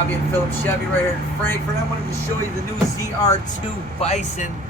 Bobby at Phillips Chevy right here in Frankfurt. I wanted to show you the new ZR2 Bison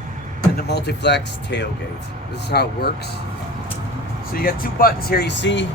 and the multi-flex tailgate. This is how it works. So you got two buttons here, you see.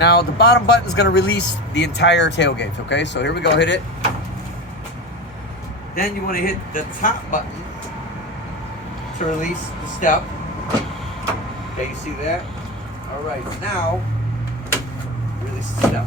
Now the bottom button is going to release the entire tailgate, okay? So here we go, hit it. Then you want to hit the top button to release the step. Okay, you see that? All right, now release the step.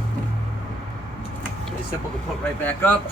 Really simple to put right back up,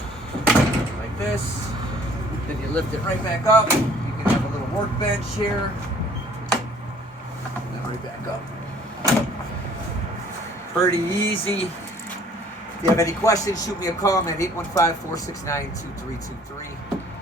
like this. Then you lift it right back up. You can have a little workbench here. And then right back up. Pretty easy. If you have any questions, shoot me a call. I'm at 815-469-2323.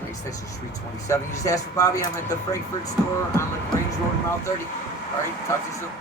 My extension is 327. You just ask for Bobby. I'm at the Frankfurt store on the Range Road in Mile 30. All right, talk to you soon.